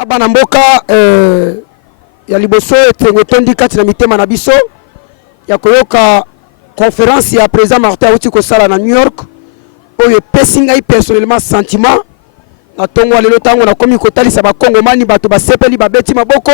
Voilà bana mboka ya liboso etengo tondi kati na mitema na biso ya koyoka conférence ya président Martin auti ko sala na New York oyo pesinga i personnellement sentiment na tongo lelo tango na komi ko talisa ba kongomani bato ba sepeli ba beti maboko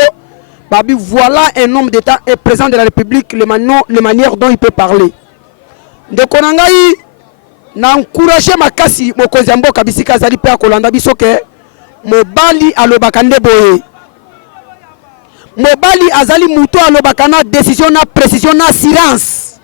babi voilà un homme d'état et président de la République les manières dont il peut parler ndeko na ngai na encourager makasi mokonzi ya mboka bisika zali pe akolanda biso ke mobali alobaka nde boye mobali azali muto alobaka na décision na précision na assurance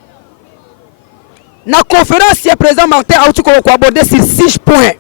na conférence ya président Martin auti ko aborder sur 6 points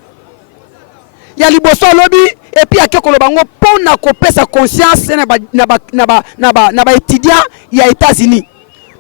ya liboso lobi et puis akeko lobango pona kopesa conscience na ba étudiants ya États-Unis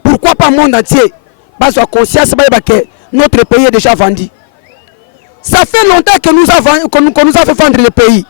pourquoi pas monde entier bazwa conscience ba que notre pays est déjà vendu. Ça fait longtemps que nous a fait vendre le pays.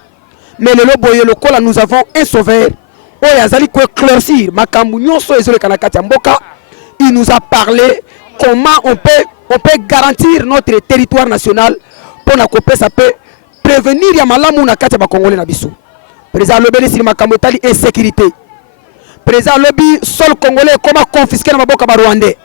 Mais le loboye le kola nous avons un sauveur. Oyazali ko éclaircir makambu nyonso ezole kanakati ya mboka. Il nous a parlé comment on peut garantir notre territoire national pour na kopé ça peut prévenir ya malamu na kati ba congolais na biso. Président lobeli sur makambu tali insécurité. Président lobi sol congolais comment confisquer na maboka ba rwandais.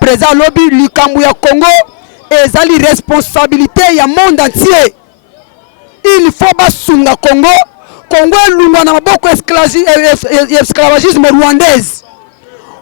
Président lobby likambu ya Congo ezali responsabilité ya monde entier. Il faut basunga Congo lungwa na maboko esclavagisme rwandaise.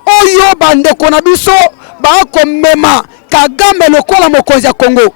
Oyo bande kona biso ba komema Kagame lokola mokonzi ya Congo.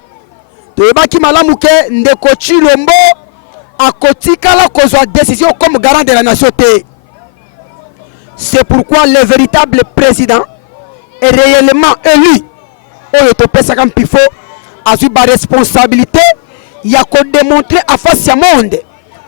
Toyebaki malamu ke ndeko Chilombo akotikala kozwa décision comme garant de la nation. C'est pourquoi le véritable président est réellement élu. Oyo topesa kam pifo azu ba responsabilité ya ko démontrer à face ya monde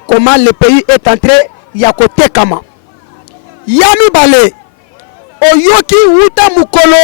comment le pays est entré ya ko tekama. Yami bale oyoki wuta mukolo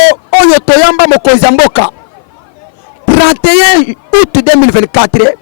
oyo toyamba mokonzi mboka 31 août 2024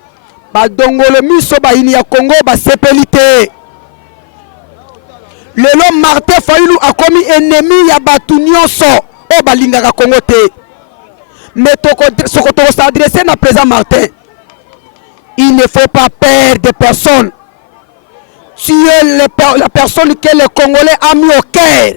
ba dongolo miso ba ini ya Congo ba sepelité. Lelo Martin Fayulu a commis ennemi ya batu nyonso o balingaka Congo te. Mais Sokoto s'adresser à président Martin. Il ne faut pas perdre personne. Tu es la personne que les Congolais ont mis au cœur.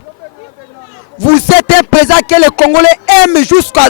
Vous êtes un président que les Congolais aiment jusqu'à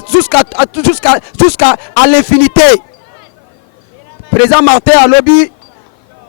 l'infinité. Président Martin a lobby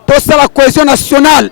pour la cohésion nationale.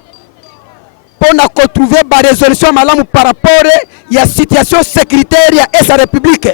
Pour trouver une résolution par rapport à la situation sécuritaire et sa république.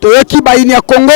Toyoki baini ya Congo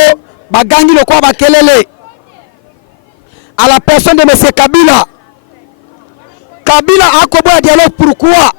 bagangi lokwa bakelele à la personne de M. Kabila. Kabila a koboya dialogue pourquoi?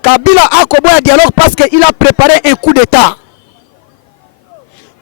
Kabila a koboya dialogue parce qu'il a préparé un coup d'état.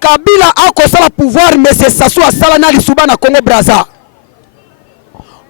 Kabila a kosala pouvoir mais c'est Sassou Asala Lisuba na Congo Brazza.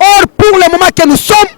Or pour le moment que nous sommes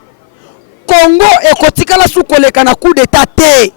Congo et kotikala sous koleka na coup d'état te.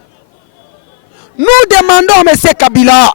Nous demandons à M. Kabila,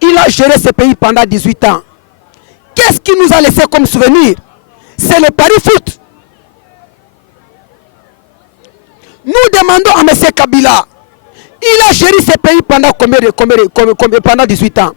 il a géré ce pays pendant 18 ans. Qu'est-ce qu'il nous a laissé comme souvenir? C'est le Paris foot. Nous demandons à M. Kabila, il a géré ce pays pendant pendant 18 ans.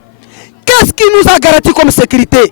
Qu'est-ce qu'il nous a garanti comme sécurité?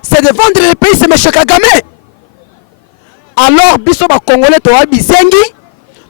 C'est de vendre le pays, c'est M. Kagame. Alors, biso ba Congolais to wabi zengi,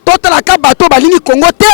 tota la ka bato balingi Congo te.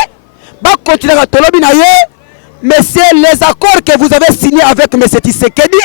Mais c'est les accords que vous avez signés avec M. Tshisekedi,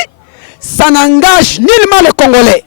ça n'engage nullement les Congolais.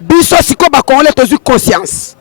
Biso siko ba Congolais tozu conscience.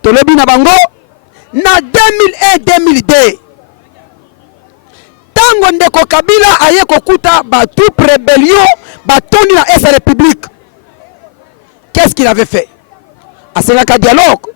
Tolobi na bango na 2001-2002. Tango ndeko Kabila aye kokuta ba tout rébellion ba toni na sa république. Qu'est-ce qu'il avait fait? A un dialogue.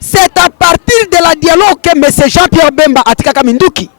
C'est à partir de la dialogue que M. Jean-Pierre Bemba a tika Minduki.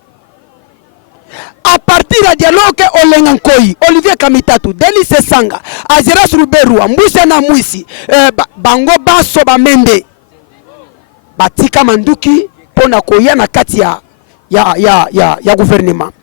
À partir de la dialogue que Olengankoi, Olivier Kamitatu, Denis Sanga, Aziras Ruberu, Mboussa Namouisi, Bango Baso Bamende, Batika Manduki, Ponakoya na kati ya gouvernement.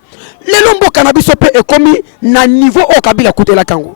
Le lombo cannabis est commis na niveau au Kabila Koutela Kango.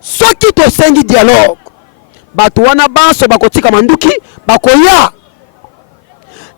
Ce qui te sengi dialogue. Batuana baso bakotika manduki bakoya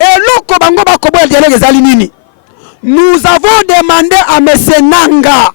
et loko bango bakoboya dialogue ezali nini. Nous avons demandé à M. Nanga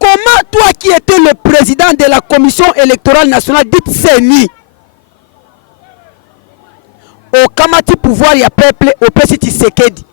Comment toi qui étais le président de la commission électorale nationale dite CENI, au kamati pouvoir ya peuple au pesi Tshisekedi,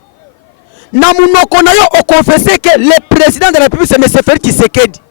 na munoko na yo au confessé que le président de la République c'est M. Félix Tshisekedi,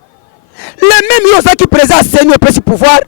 le même yosa qui présente CENI au pesi pouvoir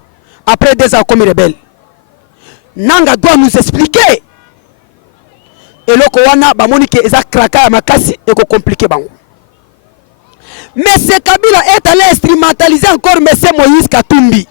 après 2 ans comme rebelle. Nanga doit nous expliquer. Et loko wana bamoni ke eza kraka ya makasi et ko compliqué bango. Mais ce Kabila est allé instrumentaliser encore M. Moïse Katumbi.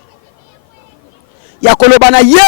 Ya kolobana ye,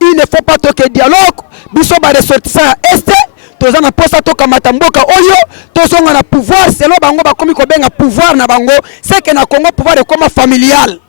il ne faut pas toquer dialogue, biso ba ressortissant est, toza na posa toka matamboka oyo, tozonga na pouvoir, selon bango ba komi ko benga pouvoir na bango, c'est que na Congo pouvoir est comme familial.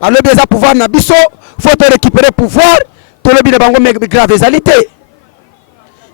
Alors bien pouvoir na biso, faut te récupérer pouvoir, to le bi na bango mais grave ezalité.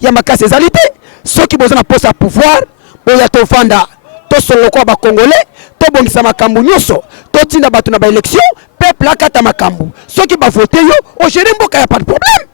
Ya makasi ezalité, ceux qui besoin na posa pouvoir, oya to fanda, to solo kwa ba congolais, to bongisa makambu nyoso, to tinda batu na ba élection, peuple akata makambu. Ceux qui ba voter yo, o gérer mboka ya pas de problème.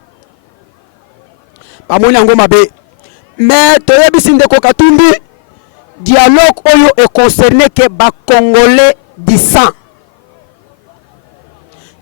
Ba moni ngo mabe. Mais to yebisi ndeko Katumbi, dialogue oyo est concerné que ba congolais du sang.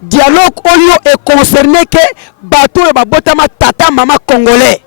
Dialogue oyo est concerné que bateau et babotama tata mama congolais.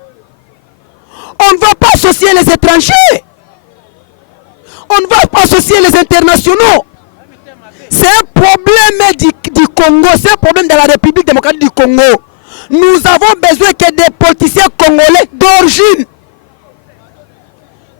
On ne va pas associer les étrangers. On ne va pas associer les internationaux. C'est un problème du Congo, c'est un problème de la République démocratique du Congo. Nous avons besoin que des politiciens congolais d'origine.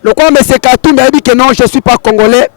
Le quoi M. Katumbi a dit que non, je ne suis pas congolais.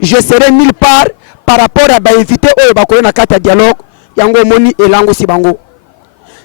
Je serai nulle part par rapport à inviter au Bakole na kata dialogue. Yango moni elango sibango.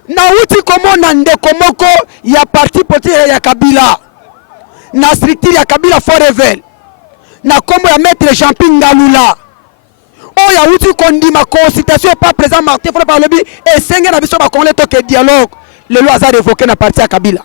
Na uti komo na ndeko moko ya parti politique ya Kabila. Na structure ya Kabila forever. Na kombo ya maître Jean-Pierre Ngalula. O ya uti kondima consultation pas présent Martin Fayulu par le bi et senga na biso ba congolais to ke dialogue. Le loi a révoqué na parti ya Kabila.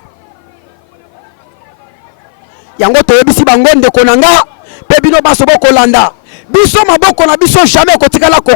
Yango to yebisi bango ndeko nanga pe bino baso boko landa. Biso maboko na biso jamais kotikala ko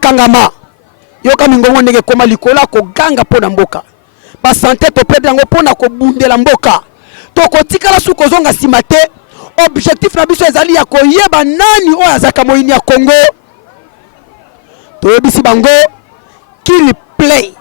kangama. Yoka mingongo ndenge koma likola ko ganga pona mboka. Ba santé to pede yango pona ko bundela mboka. To kotikala su kozonga simate. Objectif na biso ezali ya koyeba nani oyo azaka moyini ya Congo. To yebisi bango qu'il play,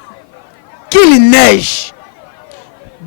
qu'il neige.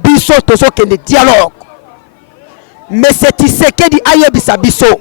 Biso tozo kende dialogue. Mais c'est Tshisekedi ayebisa biso.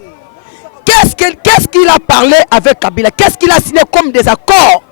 Qu'est-ce qu'il a parlé avec Kabila? Qu'est-ce qu'il a signé comme des accords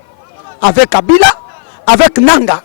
avec Kabila, avec Nanga?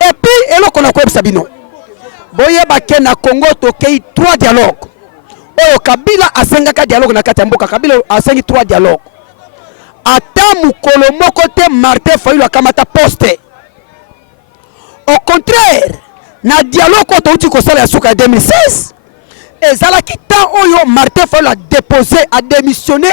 Et puis, eloko na koyebisa bino. Boyeba ke na Congo tokei 3 dialogues. Oyo Kabila asengaka dialogue na kati ya mboka. Kabila asengi 3 dialogues. Ata mukolo moko te Martin Fayulu akamata poste. Au contraire, na dialogue ko touti kosala ya suka 2016. Ezalaki temps oyo Martin Fayulu a déposé, a démissionné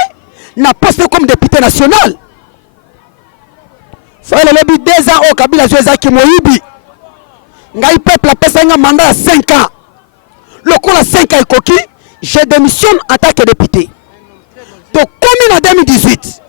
na poste comme député national. Fayulu lobi 2 ans au Kabila ezaki moyibi. Ngai peuple a pesa nga mandat 5 ans. Le coup la 5 ans ekoki, je démissionne en tant que député. Donc comme en 2018,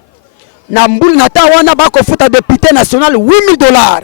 na mbuli na ta wana bako futa député national $8,000.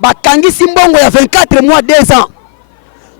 Ba kangi simbongo ya 24 mois 2 ans.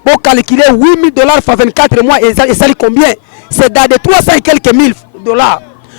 Pour calculer $8,000 fois 24 mois, et ça combien? C'est dans de 300 et quelques mille $.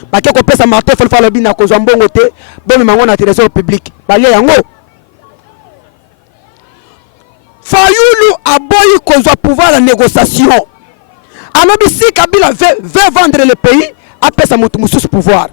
Bah, qui a Martin Fayulu le bin à cause de bon côté, bon, mais on a trésor public. Bah, yango. Fayulu a boy cause de pouvoir la négociation. Alors, si Kabila veut vendre le pays, après ça, moutou sous pouvoir.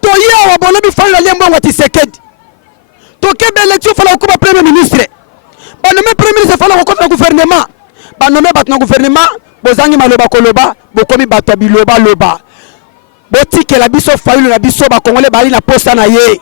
Toya wa bolobi Fayulu liembo wa Tshisekedi. Toke l'élection fala ko premier ministre. Ba nommé premier ministre fala ko na gouvernement. Ba nommé bat na gouvernement, bozangi maloba koloba, bokomi bato biloba loba. Botike la biso Fayulu na biso ba congolais bali na posta na ye.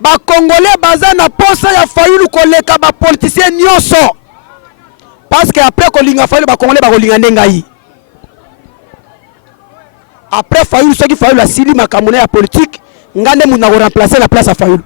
Ba congolais baza na posta ya Fayulu koleka ba politicien nyonso. Parce que après ko linga Fayulu ba congolais ba ko linga ndengai. Après Fayulu soki Fayulu asili makamuna ya politique, ngande muna ko remplacer la place à Fayulu.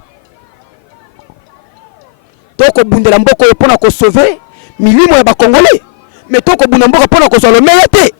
Toko bundela mboko pona ko sauver milimo ya ba congolais. Mais toko bunda mboko pona ko solo meyete.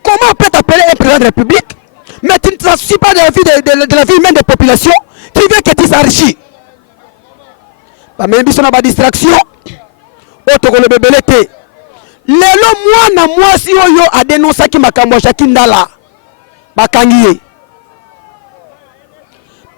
Comment on peut t'appeler un président de la République, mais tu ne t'associes pas de la vie de la vie humaine des populations, tu veux que tu s'enrichis. Bah, même si on a pas distraction, autre que le bébé l'été. lelo mwana mwasi oyo a dénoncé ki makambo ya Jackie Ndala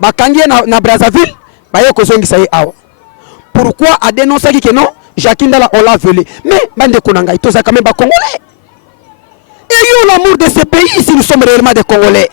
bakangiye na Brazzaville baye kozongisa ye awa. Pourquoi a dénoncé que non Jackie Ndala on l'a violé? Mais bande konanga ito za quand même ba Congolais. Ayons l'amour de ce pays si nous sommes réellement des Congolais.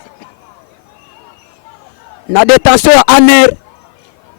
Na détention ya aner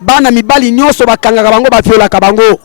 bana mibali nyonso bakangaka bango ba violaka bango.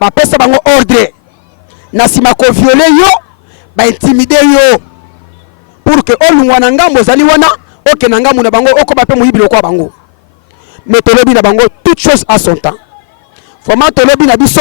Ba pesa bango ordre. Na sima ko violer yo, ba intimider yo. Pour que olungwa na ngambo zali wana, oke na ngambo na bango oko ba pe muyibilo kwa bango. Mais tolobi na bango toute chose à son temps. Foma tolobi na biso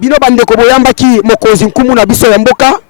bino bande ko boyamba ki mokozi nkumu na biso ya mboka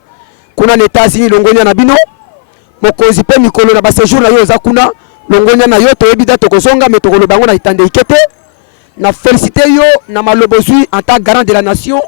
kuna na États-Unis longonya na bino mokozi pe mikolo na ba séjour na yo za kuna longonya na yo toyebi da tokozonga mais tokolo bango na itande ikete na féliciter yo na malobozui en tant garant de la nation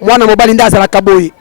mwana mobali nda azala kaboyi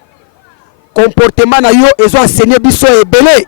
comportement na yo ezo enseigner biso ebele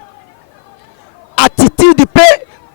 attitude pe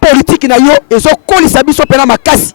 politique na yo ezo kolisa biso pena makasi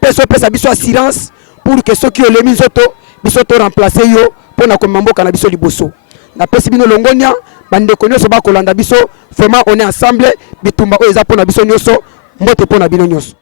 peso pesa biso assurance pour que ceux qui ont les misoto biso to remplacer yo pona komamboka na biso liboso na pesi bino longonya bande konyo so ba kolanda biso vraiment on est ensemble bitumba o eza pona biso nyoso mbote pona bino nyoso.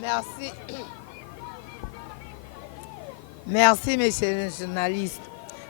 Merci. Merci monsieur le journaliste.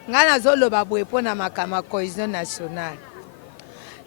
Ngana zolo babwe pona makama cohésion nationale.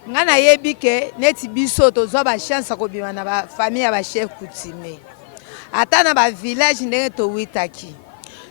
Ngana yebike neti biso to zo ba chance ko bima na ba famille ba chef coutumier. Ata na ba village ndenge to witaki.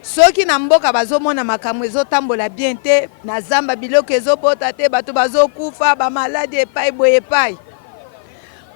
Soki na mboka bazomona makambo ezotambola bien te na zamba biloko ezobota te bato bazokufa ba malade epai boye epai.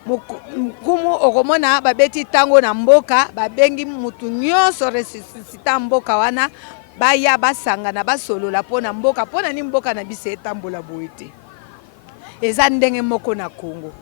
Mukumu okomona babeti tango na mboka babengi mutu nyonso ressuscita mboka wana baya basangana basolola pona mboka pona ni mboka na biso etambola boye te. Eza ndenge moko na Congo.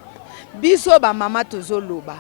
Biso ba mama tozoloba.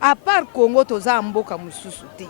A part Congo toza mboka mususu te.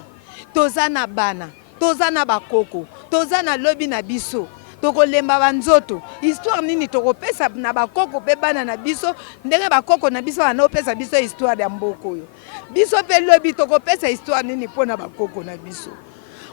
Toza na bana, toza na bakoko, toza na lobi na biso. Toko lemba banzoto. Histoire nini toko pesa na bakoko pe bana na biso, ndenge bakoko na biso ana opesa biso histoire ya mboko yo. Biso pe lobi toko pesa histoire nini pona bakoko na biso.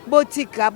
Botika,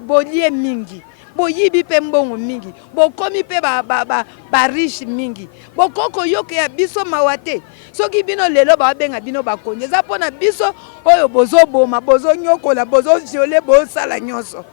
bolie mingi. Boyibi pe mbongo mingi, bokomi pe ba riche mingi, bokoko yoke ya biso mawate. Soki bino lelo ba benga bino bakonye, za pona biso oyo bozo boma, bozo nyokola, bozo violer, bozo sala nyonso.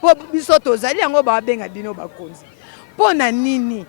Po biso tozali yango ba benga bino bakonzi. Pona nini?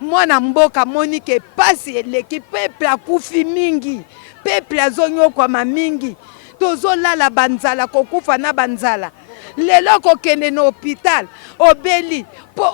Mwana mboka monike pasi eleki peuple akufi mingi, peuple azonyokwa mingi. Tozo lala banzala kokufa na banzala. Lelo ko kende na hôpital obeli po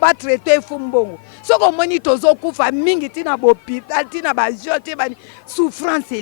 ba traiter fumbongo soko moni tozo kufa mingi tina ba hôpital tina ba jote ba souffrance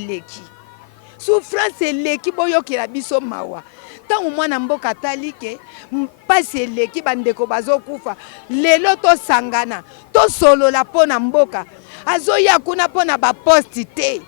eleki boyokela biso mawa tangu mwana mboka talike mpasi eleki bandeko bazo kufa lelo to sangana to solola pona mboka azoya kuna pona ba poste te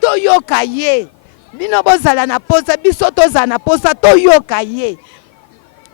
to yoka ye. Bino bozala na posa biso toza na posa to yoka ye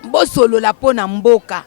bosolo la pona mboka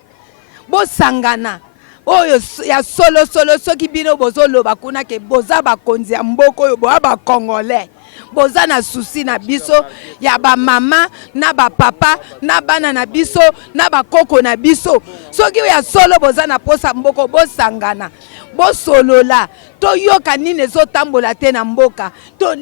bosangana oyo ya solo soki bino bozolo bakuna ke boza bakonzi ya mboko oyo boa ba congolais boza na souci na biso ya ba mama na ba papa na bana na biso na bakoko na biso soki ya solo boza na posa mboko bosangana bosolola to yoka nini ezotambola te na mboka to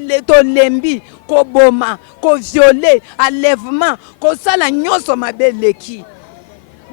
lembi ko boma ko violer enlèvement ko sala nyonso mabeleki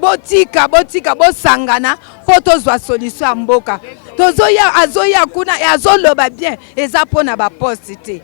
botika bosangana po tozwa solution ya mboka tozoya azoya kuna azoloba bien eza pona ba poste te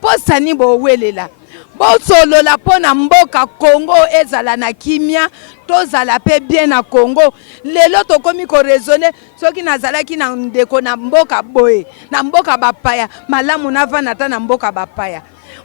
posta ni bowelela bosolola pona mboka Congo ezala na kimia tozala pe bien na Congo lelo tokomi ko raisonner soki nazalaki na ndeko na mboka boye na mboka bapaya malamu navana ta na mboka bapaya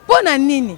pona nini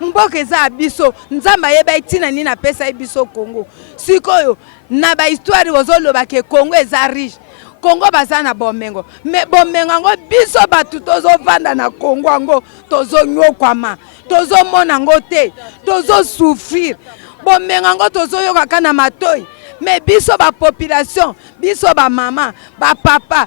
mboka eza biso nzamba yeba itina nini na pesa biso Congo sikoyo na ba histoire ozoloba ke Congo eza riche Congo baza na bomengo me bomengo ngo biso batu tozo vanda na Congo ngo tozo nyokwama tozo mona ngo te tozo souffrir bomengo ngo tozo yoka kana matoi mais biso ba population biso ba mama ba papa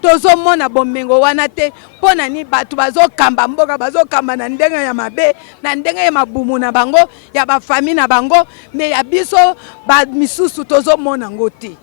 tozo mona bomengo wana te pona ni batu bazo kamba mboka bazo kamba na ndenge ya mabe na ndenge ya mabumu na bango ya ba famille na bango mais ya biso ba misusu tozo mona ngoti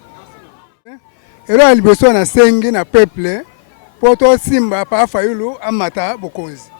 ero liboso na sengi na peuple poto simba pa Fayulu amata bokonzi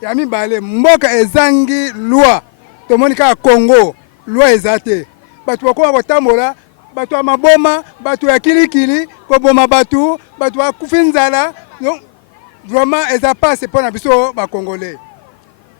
ya mibale mboka ezangi loi tomonika Congo loi ezate batu bakoma botambola batu amaboma batu ya kilikili koboma batu ya kufinzala donc vraiment eza passe pona biso ba congolais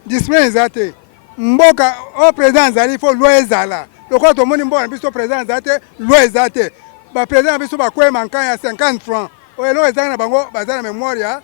discipline ezate mboka o président zali fo loi ezala lokwa tomoni mboka biso président ezate loi ezate ba président biso ba kwema nkanya ya 50 francs o elo ezanga na bango bazana memoria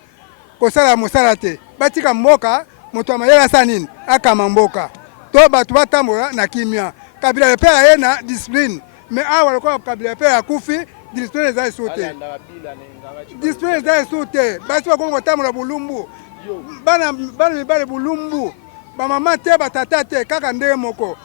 kosala mosala te batika mboka moto amayela sanini akama mboka to batu batambola na kimia kabila le père ye na discipline mais awa lokwa kabila pe akufi discipline eza sote discipline eza sote basi bakongo tamola bulumbu bana mibale bulumbu ba mama te batata te kaka ndenge moko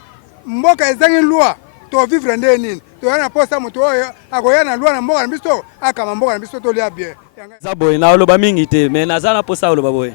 mboka ezangi loi to vivre ndenge nini to yana posta moto oyo akoya na loi na mboka na biso akama mboka na biso to lia bien zaboy na oloba mingi te mais nazana posta oloba boy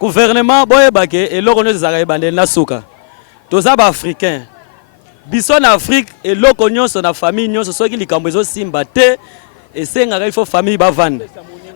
gouvernement boye bake eloko nyo zaka ebandeli na suka toza ba africain biso na Afrique eloko nyonso na famille nyonso soki likambo ezosimba te esengaka il faut famille bavanda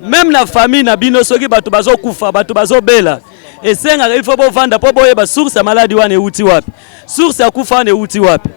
même na famille na bino soki bato bazokufa bato bazobela esengaka il faut bovanda po boyeba source ya maladi wana euti wapi source ya kufa wana euti wapi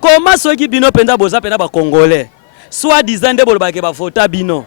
koma soki bino penza boza pena ba congolais soit disant nde bolobake bafota bino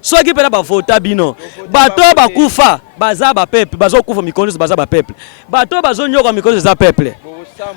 soki pena bafota bino bato bakufa baza ba peuple bazokufa mikono baza ba peuple bato bazonyoka mikono za peuple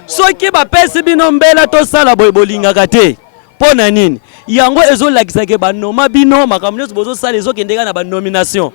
soki bapesi bino mbela tosala boye bolingaka te pona nini yango ezolakisaka banoma bino makambo nyonso bozosala ezokendeka na banomination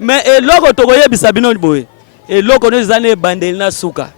mais eloko tokoyebisa bino boye eloko nyonso eza na ebandeli na suka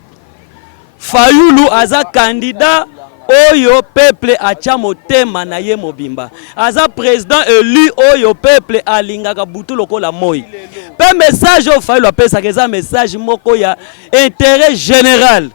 Fayulu aza candidat oyo peuple atia motema na ye mobimba aza président élu oyo peuple alingaka butu lokola moi pe message o Fayulu apesaka eza message moko ya intérêt général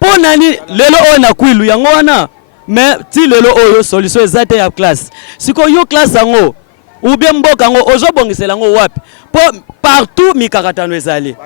ponani lelo oyo na kwilu yango wana mais ti lelo oyo solution ezate ya classe siko yo classe yango ou bien mboka yango ozobongisela yango wapi po partout mikakatano ezali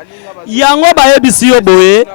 yango bayebisi yo boye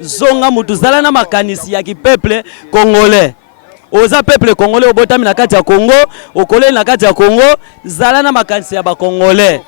zonga mutu zala na makanisi ya ki peuple congolais oza peuple congolais obotami na kati ya Congo okoleli na kati ya Congo zala na makanisi ya ba congolais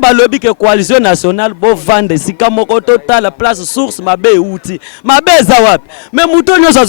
balobi ke coalition nationale bo vande sika moko total place source mabe euti mabe za wapi mais muto nyonso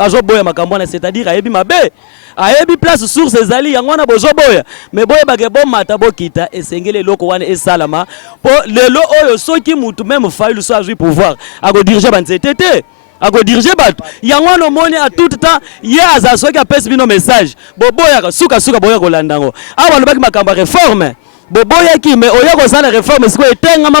azoboya makambo na c'est-à-dire ayebi mabe ayebi place source ezali yango na bozoboya mais boyebake bomata bokita esengeli eloko wana esalama po lelo oyo soki mutu même Fayulu so azwi pouvoir akodirige banzete te akodirige bato yango no moni a tout temps ye aza soki apesi bino message boboyaka suka boya kolanda ngo awa lobaki makambo réforme boboyaki mais oya kozala réforme siko etengama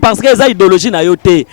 parce que eza idéologie na yo te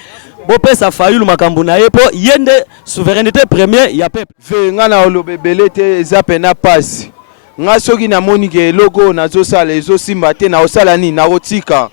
bopesa Fayulu makambo na ye po yende souveraineté premier ya peuple ve nga na olobebele te eza pena pasi nga soki na moni ke eloko nazosala ezosimba te na osala nini nakotika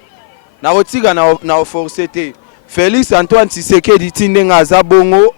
na oforce te Félix Antoine Tshisekedi ti ndenge aza bongo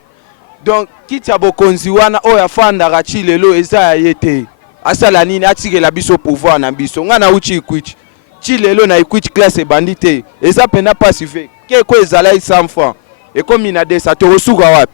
donc kiti ya bokonzi wana oyo afandaka ti lelo eza ya ye te asala nini atikela biso pouvoir na biso nga na uchi ikwichi ti lelo na ikwichi classe ebandi te eza pena pasi ve keko ezala 100 francs ekomi na desa tokosuka wapi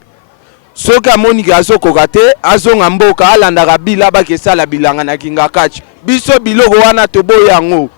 soki amoniki azokoka te azonga mboka alandaka bila bakesala bilanga na kingakachi biso biloko wana toboya yango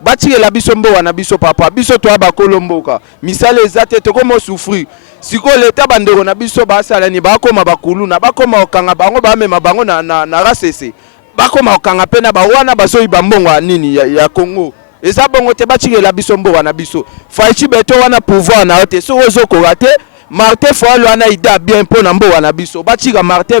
batikela biso mboka na biso papa biso toya bakolo mboka misala eza te tokoma souffrir siko leta bandeko na biso basala ni bakoma bakuluna bakoma okanga bango bamema bango na rasese bakoma okanga pe na bawana bazoyiba mbongo nini ya Congo eza bongo te batikela biso mboka na biso faichi beto wana pouvoir na te so ozokoka te Martin Fayulu wana ida bien pona mboka na biso batika Martin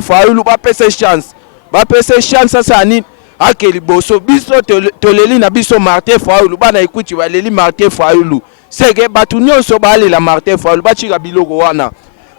Fayulu bapesa chance sasa nini akeli boso biso toleli na biso Martin Fayulu bana ikuti baleli Martin Fayulu seke batu nyonso balela Martin Fayulu batika biloko wana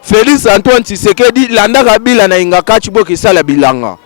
Félix Antoine Tshisekedi landaka bila na ingakachi boki sala bilanga